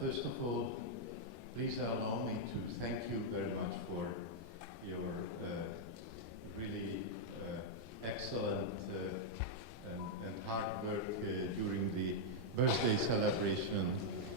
First of all, please allow me to thank you very much for your really excellent and hard work during the birthday celebration,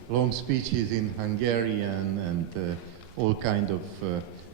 long speeches in Hungarian and all kind of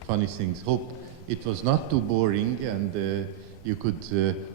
funny things. Hope it was not too boring and you could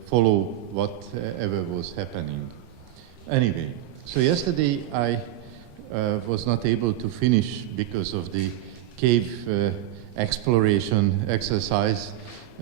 follow whatever was happening. Anyway, so yesterday I was not able to finish because of the cave exploration exercise,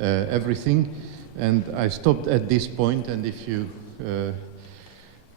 everything, and I stopped at this point, and if you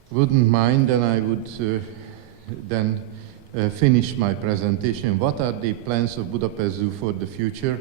wouldn't mind, then I would finish my presentation. What are the plans of Budapest Zoo for the future?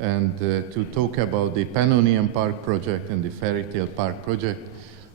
And to talk about the Pannonian Park project and the Fairy Tale Park project,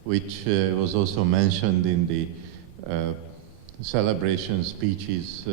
which was also mentioned in the celebration speeches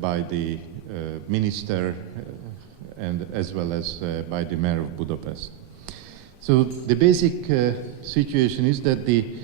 by the minister and as well as by the mayor of Budapest. So the basic situation is that the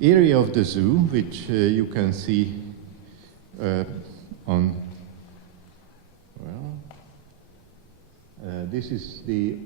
area of the zoo, which you can see on, well, this is the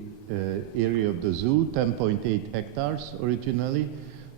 area of the zoo, 10.8 hectares originally,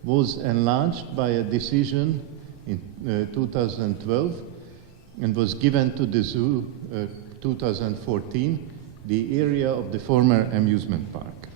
was enlarged by a decision in 2012 and was given to the zoo 2014, the area of the former amusement park.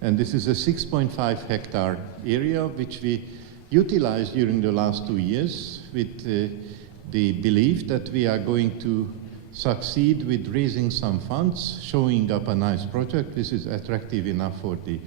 And this is a 6.5 hectare area which we utilized during the last 2 years with the belief that we are going to succeed with raising some funds, showing up a nice project. This is attractive enough for the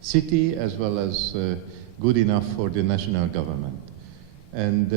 city as well as good enough for the national government. And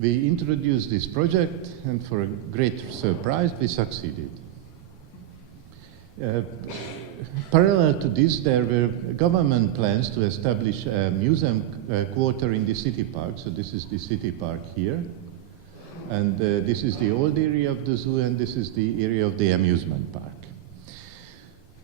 we introduced this project, and for a great surprise, we succeeded. Parallel to this, there were government plans to establish a museum quarter in the city park. So this is the city park here. And this is the old area of the zoo, and this is the area of the amusement park.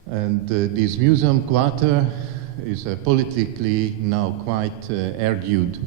And this museum quarter is a politically now quite argued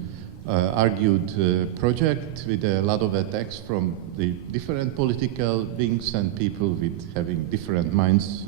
project with a lot of attacks from the different political wings and people with having different minds.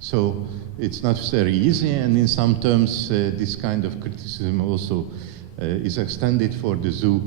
So it's not very easy, and in some terms this kind of criticism also is extended for the zoo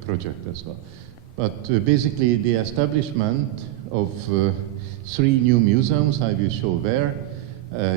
project as well. But basically the establishment of 3 new museums, I will show where.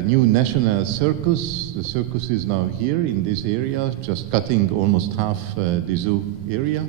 New national circus. The circus is now here in this area, just cutting almost half the zoo area.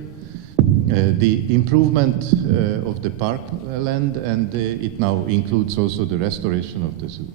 The improvement of the park land, and it now includes also the restoration of the zoo.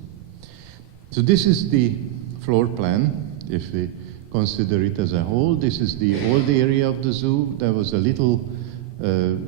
So this is the floor plan, if we consider it as a whole. This is the old area of the zoo. There was a little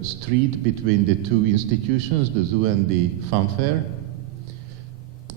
street between the 2 institutions, the zoo and the fun fair.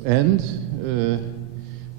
And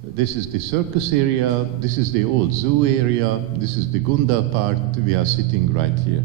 this is the circus area, this is the old zoo area, this is the Gunda part. We are sitting right here.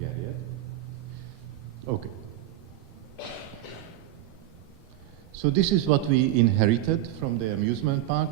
Yeah. Okay. So this is what we inherited from the amusement park.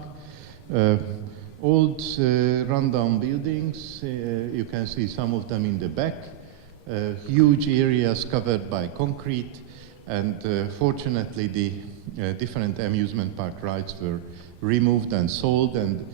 Old rundown buildings, you can see some of them in the back. Huge areas covered by concrete. And fortunately, the different amusement park rides were removed and sold, and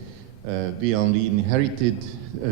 we only inherited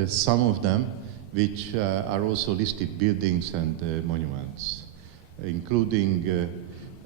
some of them, which are also listed buildings and monuments, including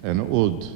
an old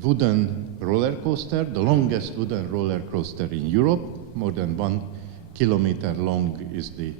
wooden roller coaster, the longest wooden roller coaster in Europe. More than 1 kilometer long is the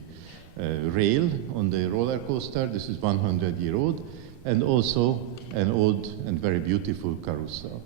rail on the roller coaster. This is 100-year-old. And also an old and very beautiful carousel.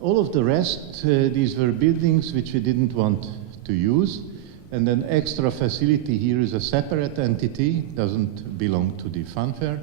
All of the rest, these were buildings which we didn't want to use, and an extra facility here is a separate entity, doesn't belong to the fun fair,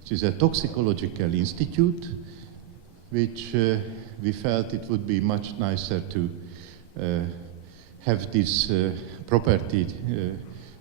which is a toxicological institute, which we felt it would be much nicer to have this property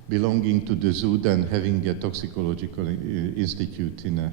belonging to the zoo than having a toxicological institute in a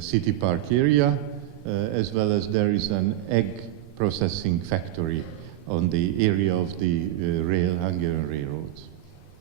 city park area, as well as there is an egg processing factory on the area of the Hungarian railroads.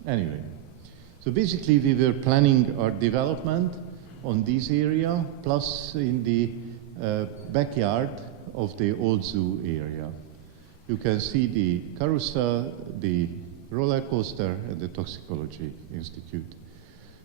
Anyway, so basically we were planning our development on this area, plus in the backyard of the old zoo area. You can see the carousel, the roller coaster, and the toxicology institute.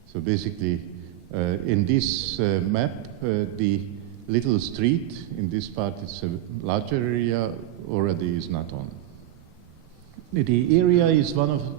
So basically, in this map, the little street in this part, it's a larger area, already is not on. The area is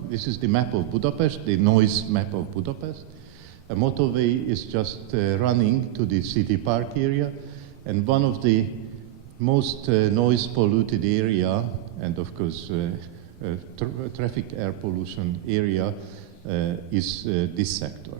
this is the map of Budapest, the noise map of Budapest. A motorway is just running to the city park area, and one of the most noise polluted area, and of course traffic air pollution area, is this sector.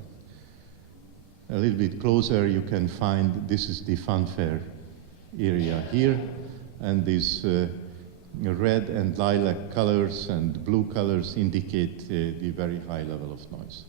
A little bit closer you can find, this is the funfair area here, and these red and lilac colors and blue colors indicate the very high level of noise.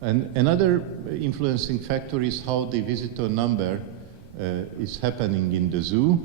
And another influencing factor is how the visitor number is happening in the zoo,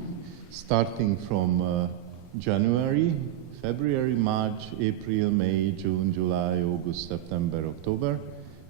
starting from January, February, March, April, May, June, July, August, September, October.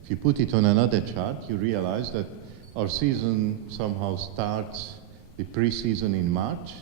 If you put it on another chart, you realize that our season somehow starts the pre-season in March.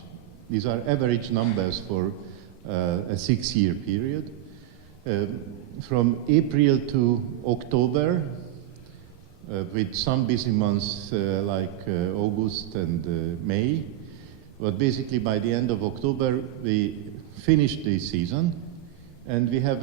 These are average numbers for a 6-year period. From April to October, with some busy months like August and May, but basically by the end of October we finished the season, and we have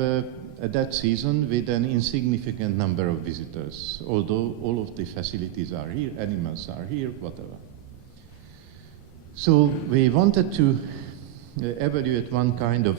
that season with an insignificant number of visitors, although all of the facilities are here, animals are here, whatever. So we wanted to evaluate one kind of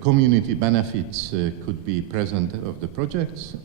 community benefits could be present of the projects.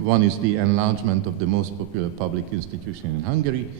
One is the enlargement of the most popular public institution in Hungary,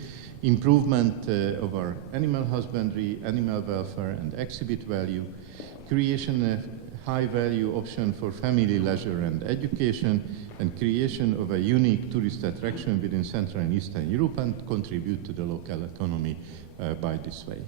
improvement of our animal husbandry, animal welfare and exhibit value, creation of high-value option for family leisure and education, and creation of a unique tourist attraction within Central and Eastern Europe, and contribute to the local economy by this way.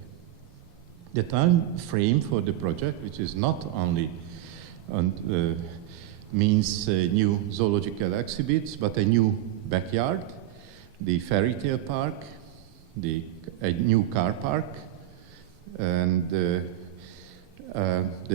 The time frame for the project, which is not only means new zoological exhibits, but a new backyard, the fairy tale park, a new car park, and the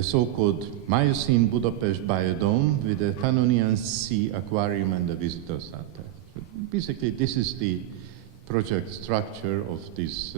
so-called Miocene Budapest Biodome with a Pannonian Sea Aquarium and a visitor center. So basically, this is the project structure of these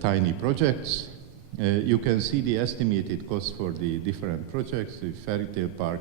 tiny projects. You can see the estimated cost for the different projects. The fairy tale park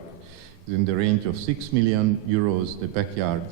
is in the range of 6 million euros, the backyard,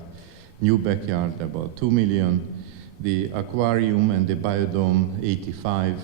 new backyard, about 2 million, the aquarium and the biodome, 85,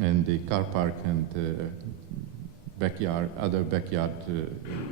and the car park and backyard, other backyard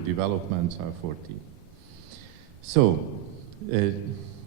developments are 14. So,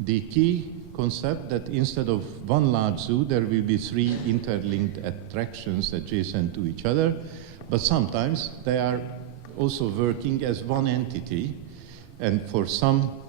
the key concept that instead of one large zoo, there will be 3 interlinked attractions adjacent to each other, but sometimes they are also working as one entity, and for some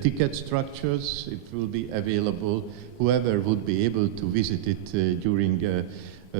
ticket structures, it will be available, whoever would be able to visit it during a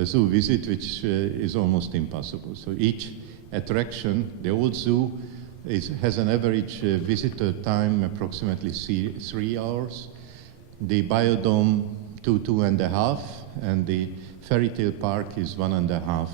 zoo visit, which is almost impossible. So each attraction, the old zoo, has an average visitor time approximately 3 hours. The biodome 2.5, and the fairy tale park is 1.5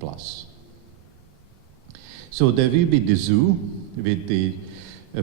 plus. So there will be the zoo with the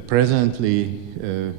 presently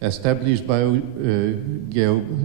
established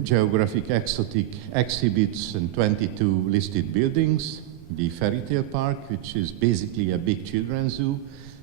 geographic exotic exhibits and 22 listed buildings. The fairy tale park, which is basically a big children's zoo,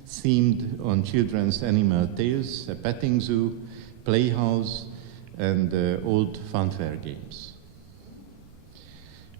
themed on children's animal tales, a petting zoo, playhouse, and old funfair games.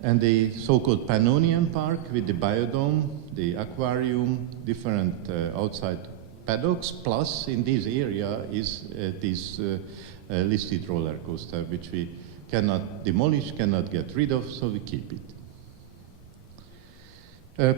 And the so-called Pannonian Park with the biodome, the aquarium, different outside paddocks, plus in this area is this listed roller coaster, which we cannot demolish, cannot get rid of, so we keep it.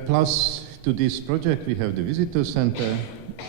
Plus to this project we have the visitor center,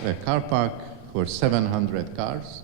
a car park for 700 cars,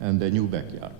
and a new backyard.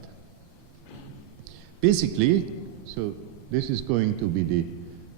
Basically, so this is going to be the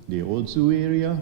the old zoo area.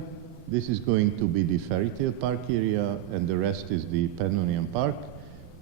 This is going to be the fairy tale park area, and the rest is the Pannonian Park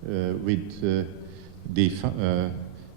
with the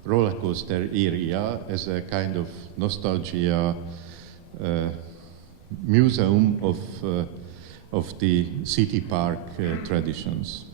roller coaster area as a kind of nostalgia museum of the city park traditions.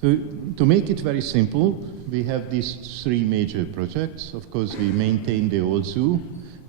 So to make it very simple, we have these three major projects. Of course, we maintain the old zoo.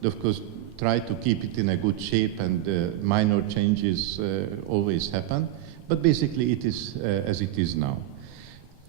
Of course, try to keep it in a good shape, and minor changes always happen. But basically, it is as it is now.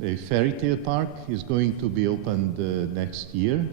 A fairy tale park is going to be opened next year.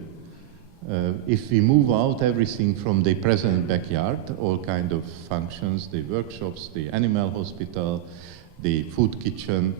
If we move out everything from the present backyard, all kind of functions, the workshops, the animal hospital, the food kitchen,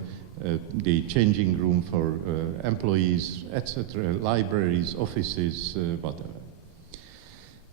the changing room for employees, etc., libraries, offices, whatever.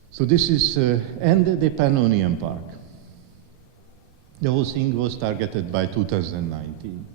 So this is, and the Pannonian Park. The whole thing was targeted by 2019.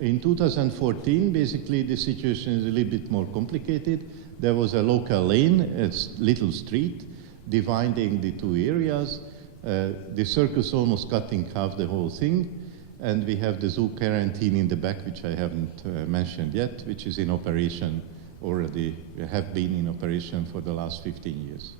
In 2014, basically the situation is a little bit more complicated. There was a local lane, a little street, dividing the two areas. The circus almost cutting half the whole thing. And we have the zoo quarantine in the back, which I haven't mentioned yet, which is in operation already, have been in operation for the last 15 years.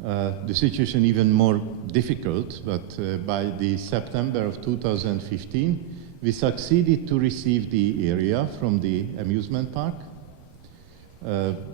The situation even more difficult, but by the September of 2015, we succeeded to receive the area from the amusement park.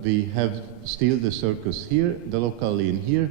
We have still the circus here, the local lane here,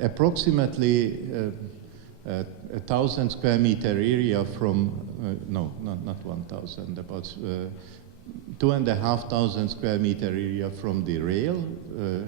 approximately 1,000 square meter area from, no, not 1,000, about 2,500 square meter area from the rail,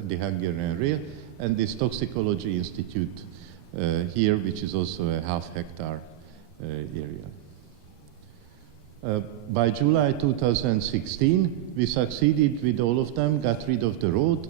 the Hungarian rail, and this toxicology institute here, which is also a half-hectare area. By July 2016, we succeeded with all of them, got rid of the road.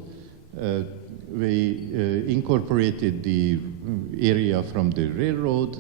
We incorporated the area from the railroad,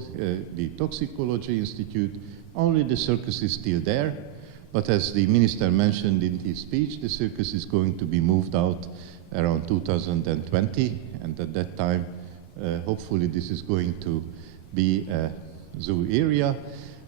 the toxicology institute. Only the circus is still there. But as the minister mentioned in his speech, the circus is going to be moved out around 2020, and at that time, hopefully this is going to be a zoo area,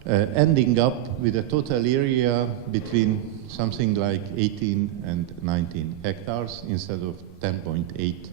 ending up with a total area between something like 18 and 19 hectares instead of 10.8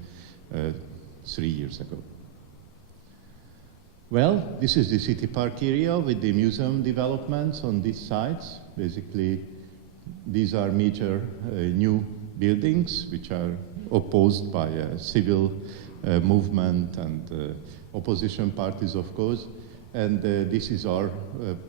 3 years ago. Well, this is the city park area with the museum developments on these sides. Basically, these are major new buildings which are opposed by a civil movement and opposition parties, of course. And this is our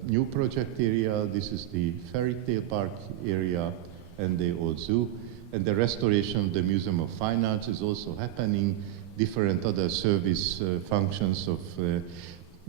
new project area. This is the fairy tale park area and the old zoo. And the restoration of the Museum of Fine Arts is also happening. Different other service functions of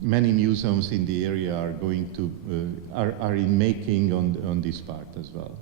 many museums in the area are going to are in making on this part as well.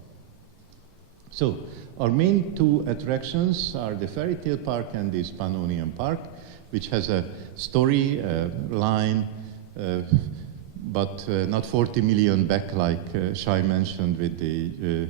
So our main two attractions are the fairy tale park and this Pannonian Park, which has a story line, but not 40 million back like Shai mentioned with the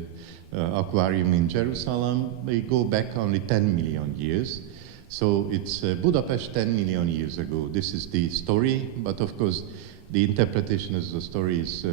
aquarium in Jerusalem. We go back only 10 million years. So it's Budapest 10 million years ago. This is the story, but of course the interpretation of the story is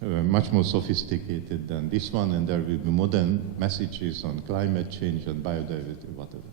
much more sophisticated than this one, and there will be modern messages on climate change and biodiversity, whatever.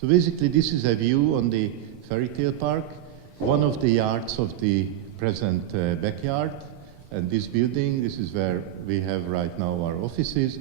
So basically this is a view on the fairy tale park, one of the yards of the present backyard, and this building, this is where we have right now our offices.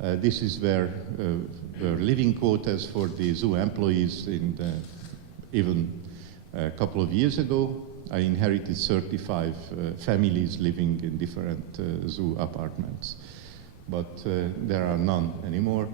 This is where living quarters for the zoo employees in even a couple of years ago. I inherited 35 families living in different zoo apartments, but there are none anymore.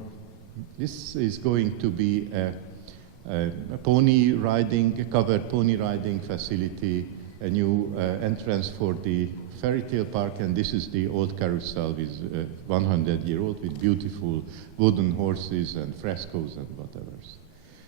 This is going to be a pony riding, a covered pony riding facility, a new entrance for the fairy tale park, and this is the old carousel with 100-year-old with beautiful wooden horses and frescoes and whatever.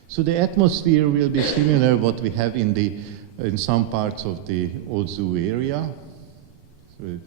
So the atmosphere will be similar what we have in some parts of the old zoo area. So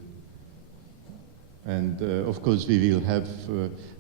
And of course, we will have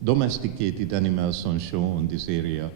domesticated animals on show on this area,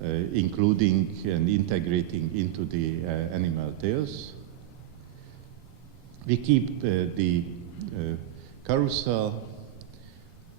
including and integrating into the animal tales. We keep the carousel,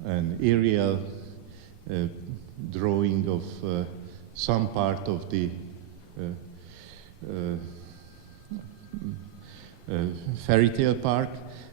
an aerial drawing of some part of the fairy tale park,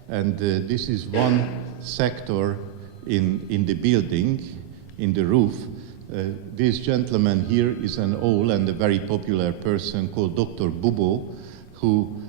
and this is one sector in the building, in the roof. This gentleman here is an old and a very popular person called Dr. Bubo, who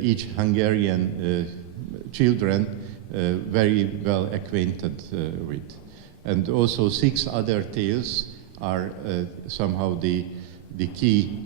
each Hungarian children very well acquainted with. And also 6 other tales are somehow the key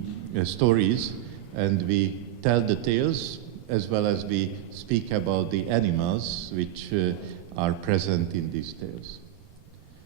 stories, and we tell the tales as well as we speak about the animals which are present in these tales.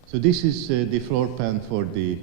So this is the floor plan for the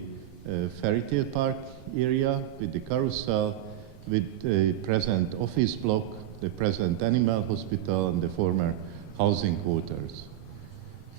fairy tale park area with the carousel, with the present office block, the present animal hospital, and the former housing quarters.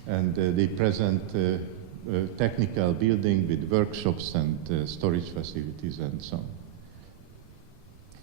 And the present technical building with workshops and storage facilities and so on.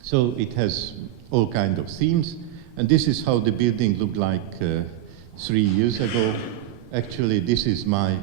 So it has all kinds of themes, and this is how the building looked like 3 years ago. Actually, this is my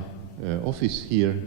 office here.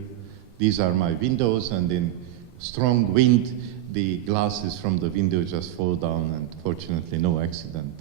These are my windows, and in strong wind, the glasses from the window just fall down, and fortunately no accident.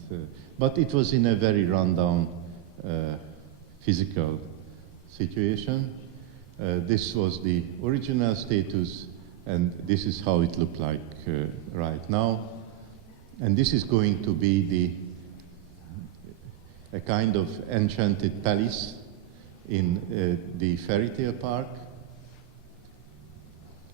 But it was in a very rundown physical situation. This was the original status, and this is how it looked like right now. And this is going to be a kind of enchanted palace in the fairy tale park,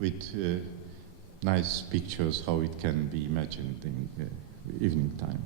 with nice pictures how it can be imagined in evening time.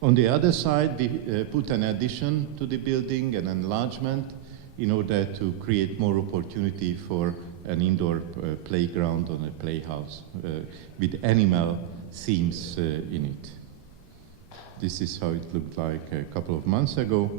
On the other side, we put an addition to the building, an enlargement, in order to create more opportunity for an indoor playground or a playhouse with animal themes in it. This is how it looked like a couple of months ago.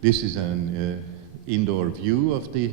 This is an indoor view of the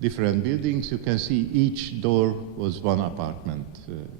different buildings. You can see each door was one apartment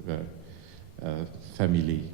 where a family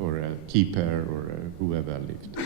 or a keeper or whoever lived.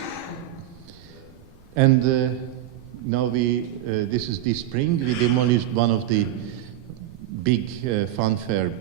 And now this is this spring, we demolished one of the big funfair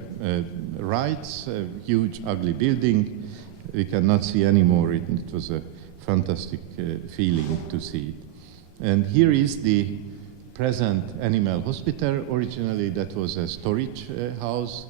rides, a huge ugly building. We cannot see anymore. It was a fantastic feeling to see it. And here is the present animal hospital. Originally that was a storage house.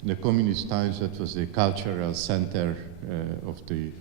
In the communist times that was the cultural center of the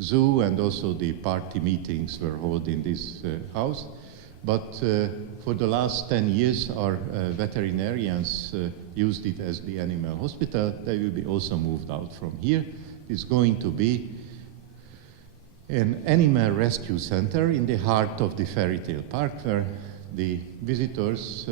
zoo, and also the party meetings were held in this house. But for the last 10 years, our veterinarians used it as the animal hospital. They will be also moved out from here. It's going to be an animal rescue center in the heart of the fairy tale park, where the visitors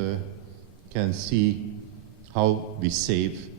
can see how we save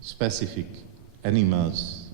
specific animals,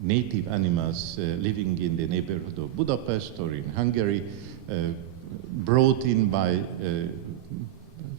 native animals living in the neighborhood of Budapest or in Hungary, brought in by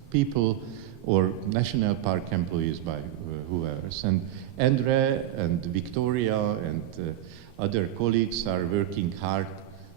people or national park employees by whoever. And Andre and Victoria and other colleagues are working hard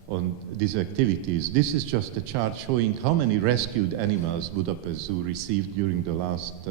on these activities. This is just a chart showing how many rescued animals Budapest Zoo received during the last,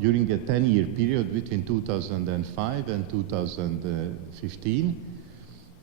during a 10-year period between 2005 and 2015.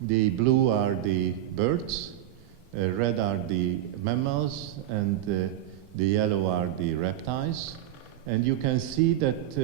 The blue are the birds, red are the mammals, and the yellow are the reptiles. And you can see that,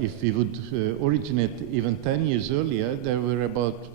if we would originate even 10 years earlier, there were about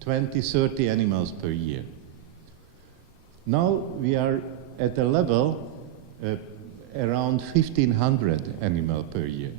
20, 30 animals per year. Now we are at a level around 1,500 animals per year,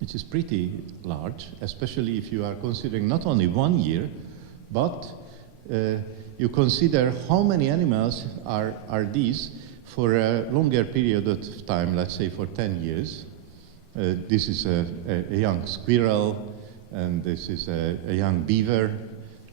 which is pretty large, especially if you are considering not only 1 year, but you consider how many animals are these for a longer period of time, let's say for 10 years. This is a young squirrel, and this is a young beaver,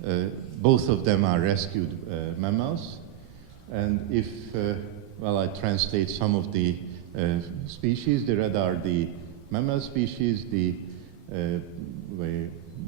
Both of them are rescued mammals. And if, well, I translate some of the species, the red are the mammal species, the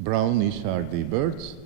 brownish are the birds.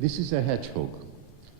This is a hedgehog.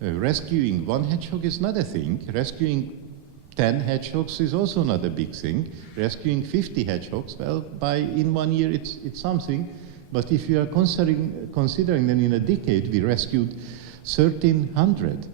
Rescuing one hedgehog is not a thing. Rescuing 10 hedgehogs is also not a big thing. Rescuing 50 hedgehogs, well, in 1 year it's something. But if you are considering that in a decade we rescued 1,300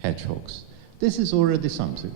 hedgehogs, this is already something.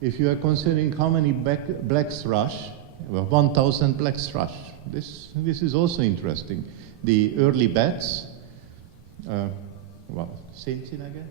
If you are considering how many black thrush, well, 1,000 black thrush, this is also interesting. The early bats, well, say it again.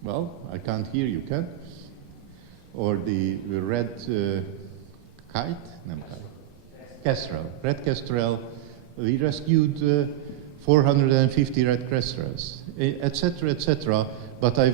Well, I can't hear you, can? Or the red kite? No, kestrel, red kestrel. We rescued 450 red kestrels, etc., etc. But I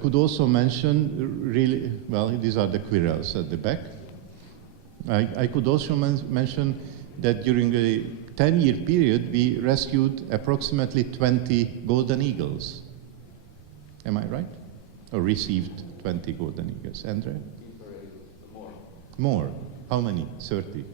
could also mention, really, well, these are the quirrels at the back. I could also mention that during a 10-year period, we rescued approximately 20 golden eagles. Am I right? Or received 20 golden eagles. Andre? More. More. How many? 30?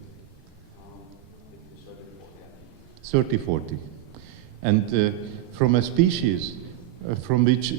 30, 40. And from a species from which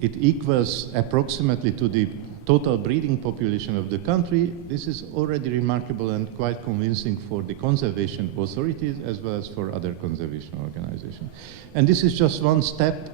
it equals approximately to the total breeding population of the country, this is already remarkable and quite convincing for the conservation authorities as well as for other conservation organizations. And this is just one step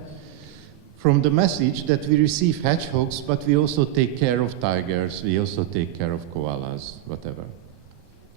from the message that we receive hedgehogs, but we also take care of tigers, we also take care of koalas, whatever.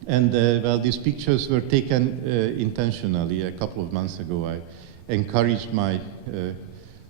And well, these pictures were taken intentionally. A couple of months ago, I encouraged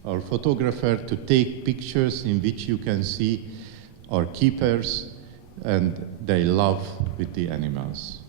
our photographer to take pictures in which you can see our keepers and their love with the animals.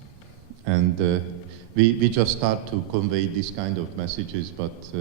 And we just start to convey these kind of messages, but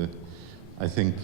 I think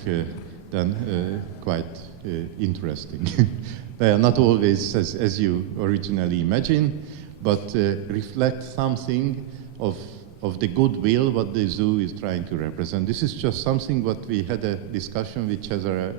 then quite interesting. They are not always as you originally imagined, but reflect something of the goodwill what the zoo is trying to represent. This is just something what we had a discussion with Cesare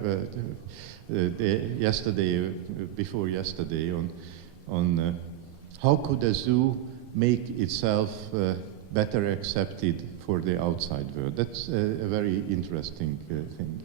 before yesterday on how could a zoo make itself better accepted for the outside world. That's a very interesting thing.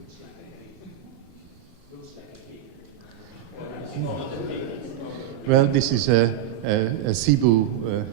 Well, this is a Cebu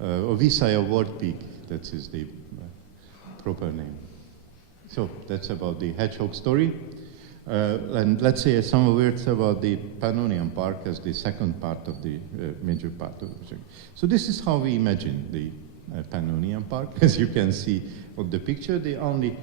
Ovisay award peak. That is the proper name. So that's about the hedgehog story. And let's say some words about the Pannonian Park as the second part of the major part of the project. So this is how we imagine the Pannonian Park. As you can see on the picture, the only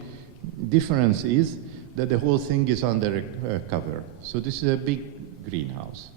difference is that the whole thing is under a cover. So this is a big greenhouse.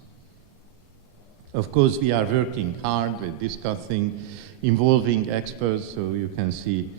Of course, we are working hard with discussing, involving experts. So you can see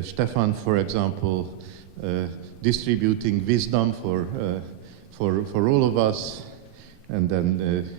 Stefan, for example, distributing wisdom for all of us, and then,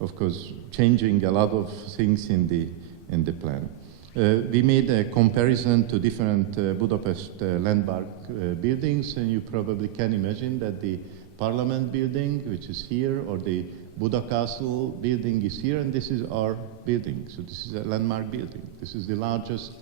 of course, changing a lot of things in the plan. We made a comparison to different Budapest landmark buildings, and you probably can imagine that the Parliament building, which is here, or the Buda Castle building is here, and this is our building. So this is a landmark building. This is the largest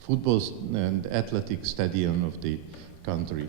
football and athletic stadium of the country.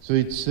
So it's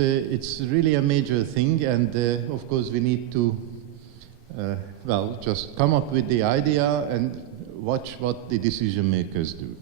really a major thing, and of course we need to, well, just come up with the idea and watch what the decision makers do.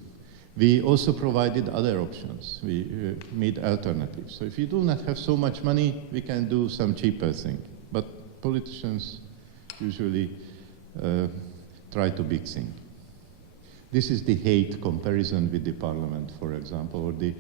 We also provided other options. We made alternatives. So if you do not have so much money, we can do some cheaper thing. But politicians usually try to big thing. This is the hate comparison with the Parliament, for example, or the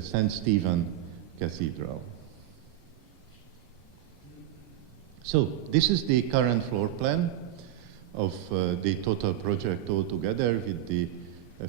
St. Stephen Cathedral. So this is the current floor plan of the total project altogether, with the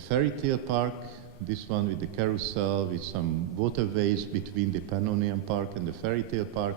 fairy tale park, this one with the carousel, with some waterways between the Pannonian Park and the fairy tale park,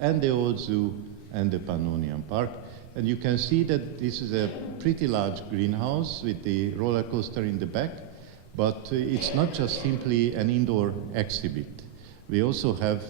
and the old zoo and the Pannonian Park. And you can see that this is a pretty large greenhouse with the roller coaster in the back, but it's not just simply an indoor exhibit. We also have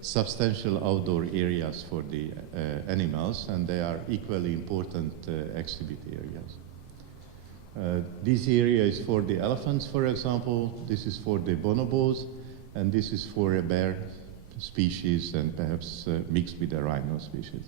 substantial outdoor areas for the animals, and they are equally important exhibit areas. This area is for the elephants, for example. This is for the bonobos, and this is for a bear species and perhaps mixed with a rhino species.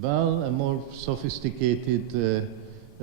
Well, a more sophisticated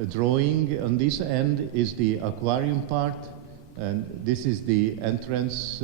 drawing on this end is the aquarium part, and this is the entrance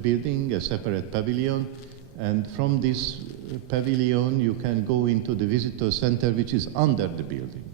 building, a separate pavilion, and from this pavilion you can go into the visitor center, which is under the building.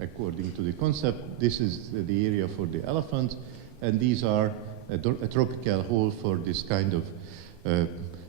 According to the concept, this is the area for the elephants, and these are a tropical hall for this kind of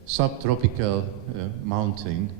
subtropical mountain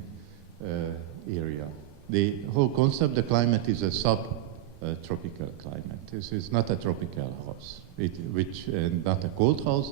area. The whole concept, the climate is a subtropical climate. This is not a tropical house, not a cold house,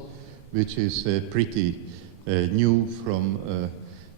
which is pretty new from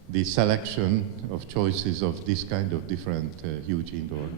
the selection of choices of this kind of different huge indoor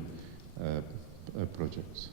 projects.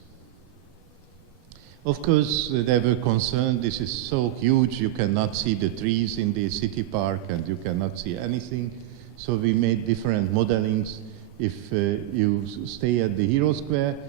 Of course, they were concerned, this is so huge, you cannot see the trees in the city park and you cannot see anything. So we made different modelings. If you stay at the Hero Square,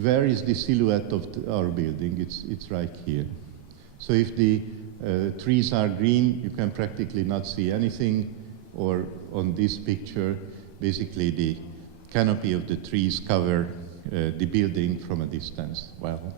where is the silhouette of our building? It's right here. So if the trees are green, you can practically not see anything, or on this picture, basically the canopy of the trees cover the building from a distance. Well,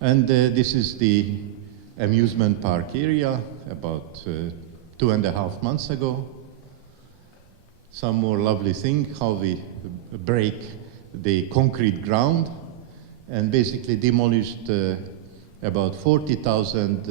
and this is the amusement park area about 2.5 months ago. Some more lovely thing, how we break the concrete ground and basically demolished about 40,000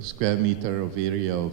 square meter of area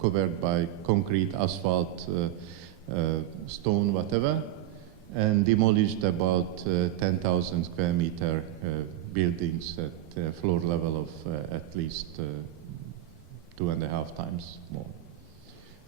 covered by concrete, asphalt, stone, whatever, and demolished about 10,000 square meter buildings at floor level of at least 2.5 times more.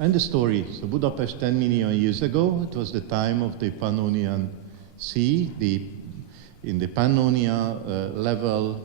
And the story, so Budapest 10 million years ago, it was the time of the Pannonian Sea, in the Pannonia level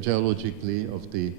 geologically of the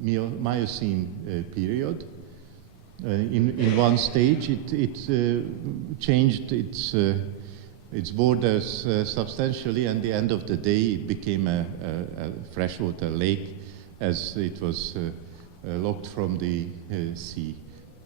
Miocene period. In one stage, it changed its borders substantially, and at the end of the day, it became a freshwater lake as it was locked from the sea.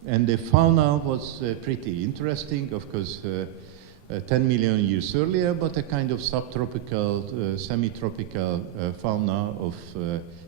And the fauna was pretty interesting, of course, 10 million years earlier, but a kind of subtropical, semi-tropical fauna of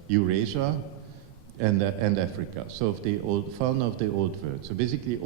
Eurasia and Africa. So of the old fauna of the old world. So basically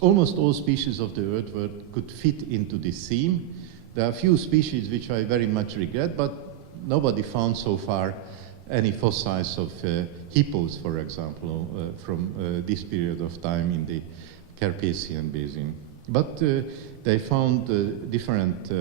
almost all species of the old world could fit into this theme. There are a few species which I very much regret, but nobody found so far any fossils of hippos, for example, from this period of time in the Carpathian Basin. But they found different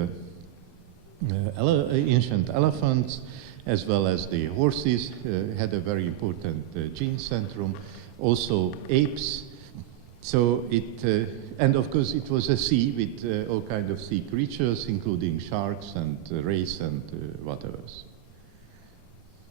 ancient elephants, as well as the horses, had a very important gene centrum, also apes. So and of course it was a sea with all kinds of sea creatures, including sharks and rays and whatever.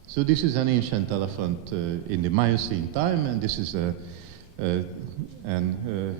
So this is an ancient elephant in the Miocene time, and this is an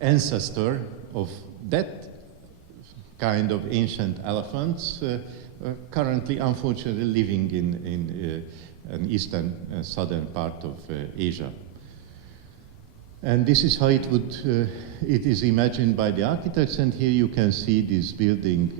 ancestor of that kind of ancient elephants, currently unfortunately living in an eastern and southern part of Asia. And this is how it is imagined by the architects, and here you can see this building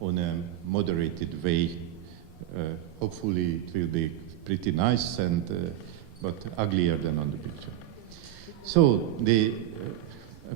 on a moderated way. Hopefully it will be pretty nice, but uglier than on the picture. So the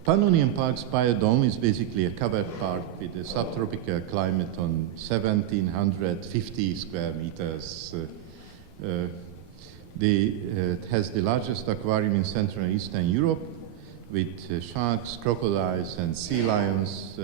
Pannonian Park's biodome is basically a covered park with a subtropical climate on 1,750 square meters. It has the largest aquarium in Central and Eastern Europe, with sharks, crocodiles, and sea lions,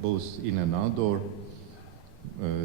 both in and outdoor.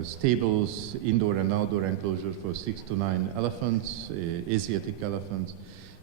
Stables, indoor and outdoor enclosures for 6 to 9 elephants, Asiatic elephants,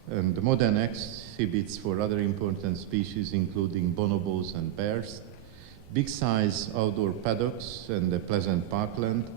And the modern exhibits for other important species, including bonobos and bears, big-size outdoor paddocks and a pleasant parkland,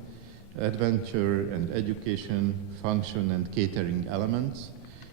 adventure and education, function and catering elements,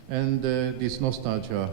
and this nostalgia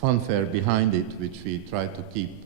funfair behind it, which we try to keep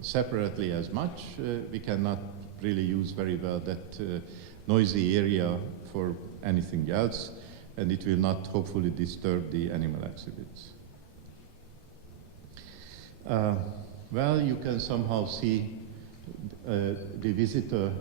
separately as much. We cannot really use very well that noisy area for anything else, and it will not hopefully disturb the animal exhibits. Well, you can somehow see the visitor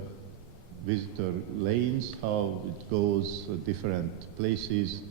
lanes, how it goes different places.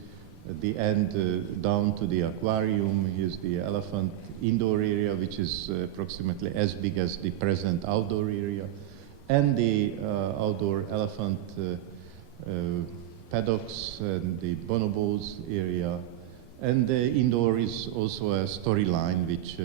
At the end, down to the aquarium, here's the elephant indoor area, which is approximately as big as the present outdoor area, and the outdoor elephant paddocks and the bonobos area. And the indoor is also a storyline which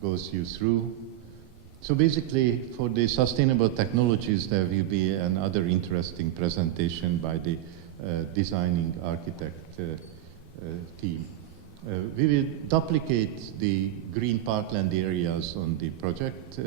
goes you through. So basically, for the sustainable technologies, there will be another interesting presentation by the designing architect team. We will duplicate the green parkland areas on the project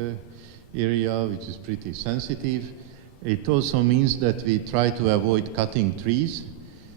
area, which is pretty sensitive. It also means that we try to avoid cutting trees.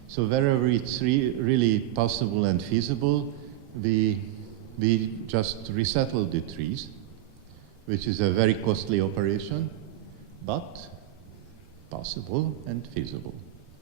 So wherever it's really possible and feasible, we just resettle the trees, which is a very costly operation, but possible and feasible.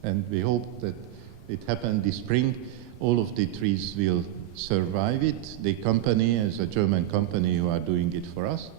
And we hope that it happened this spring. All of the trees will survive it. The company, as a German company who are doing it for us,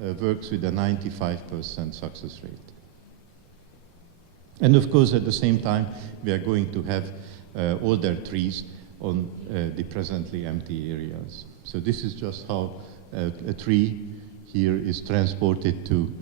works with a 95% success rate. And of course, at the same time, we are going to have older trees on the presently empty areas. So this is just how a tree here is transported to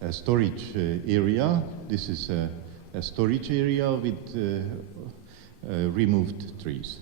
a storage area. This is a storage area with removed trees.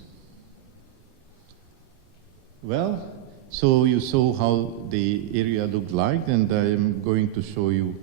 Well, so you saw how the area looked like, and I am going to show you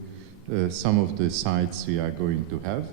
some of the sites we are going to have.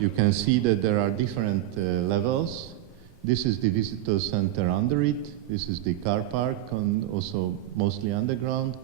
You can see that there are different levels. This is the visitor center under it. This is the car park, also mostly underground.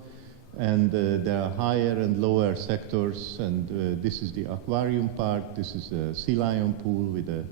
And there are higher and lower sectors, and this is the aquarium park. This is a sea lion pool with a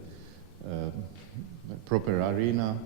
proper arena,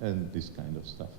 and this kind of stuff.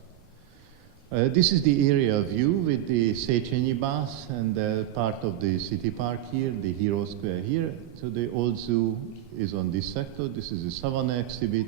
This is the area view with the Széchenyi bath and part of the city park here, the Hero Square here. So the old zoo is on this sector. This is the Savannah exhibit,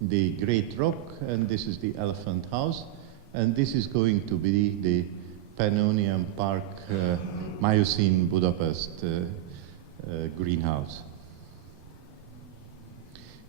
the Great Rock, and this is the Elephant House. And this is going to be the Pannonian Park Miocene Budapest greenhouse.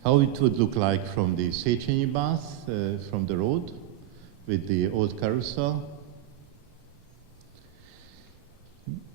How it would look like from the Széchenyi bath, from the road, with the old carousel.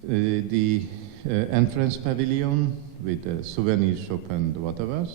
The entrance pavilion with a souvenir shop and whatever.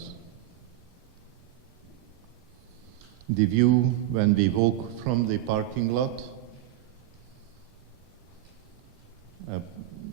The view when we walk from the parking lot.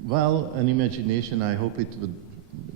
Well, an imagination, I hope it would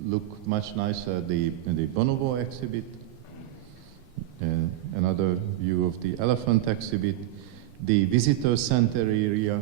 look much nicer, the bonobo exhibit. Another view of the elephant exhibit, the visitor center area,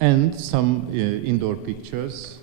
and some indoor pictures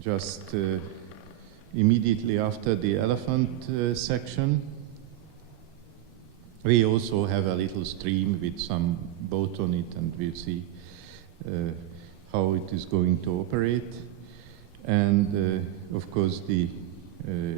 just immediately after the elephant section. We also have a little stream with some boat on it, and we'll see how it is going to operate. And of course the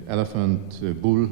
elephant bull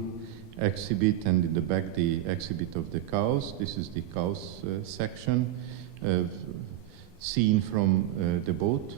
exhibit, and in the back the exhibit of the cows. This is the cows section seen from the boat.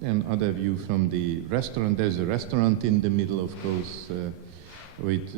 Another view from the restaurant. There's a restaurant in the middle, of course, with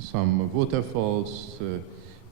some waterfalls,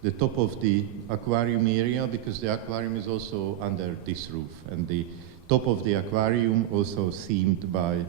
the top of the aquarium area, because the aquarium is also under this roof, and the top of the aquarium also themed by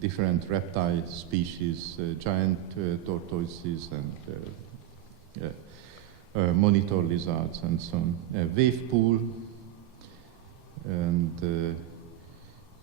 different reptile species, giant tortoises and monitor lizards and so on. A wave pool, and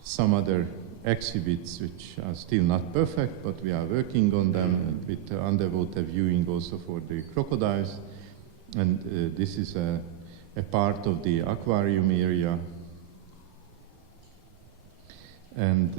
some other exhibits which are still not perfect, but we are working on them with underwater viewing also for the crocodiles. And this is a part of the aquarium area. And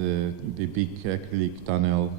the big acrylic tunnel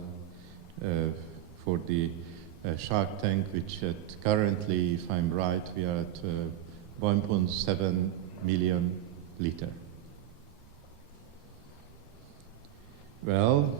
for the shark tank, which currently, if I'm right, we are at 1.7 million liter. Well,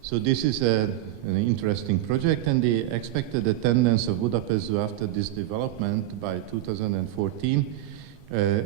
so this is an interesting project, and the expected attendance of Budapest Zoo after this development by 2014,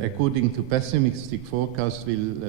according to pessimistic forecast, will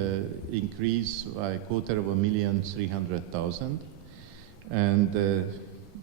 increase by 250,300,000. And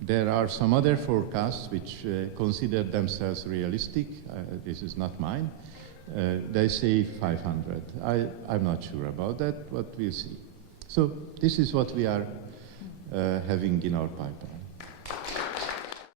there are some other forecasts which consider themselves realistic. This is not mine. They say 500. I'm not sure about that, but we'll see. So this is what we are having in our pipeline.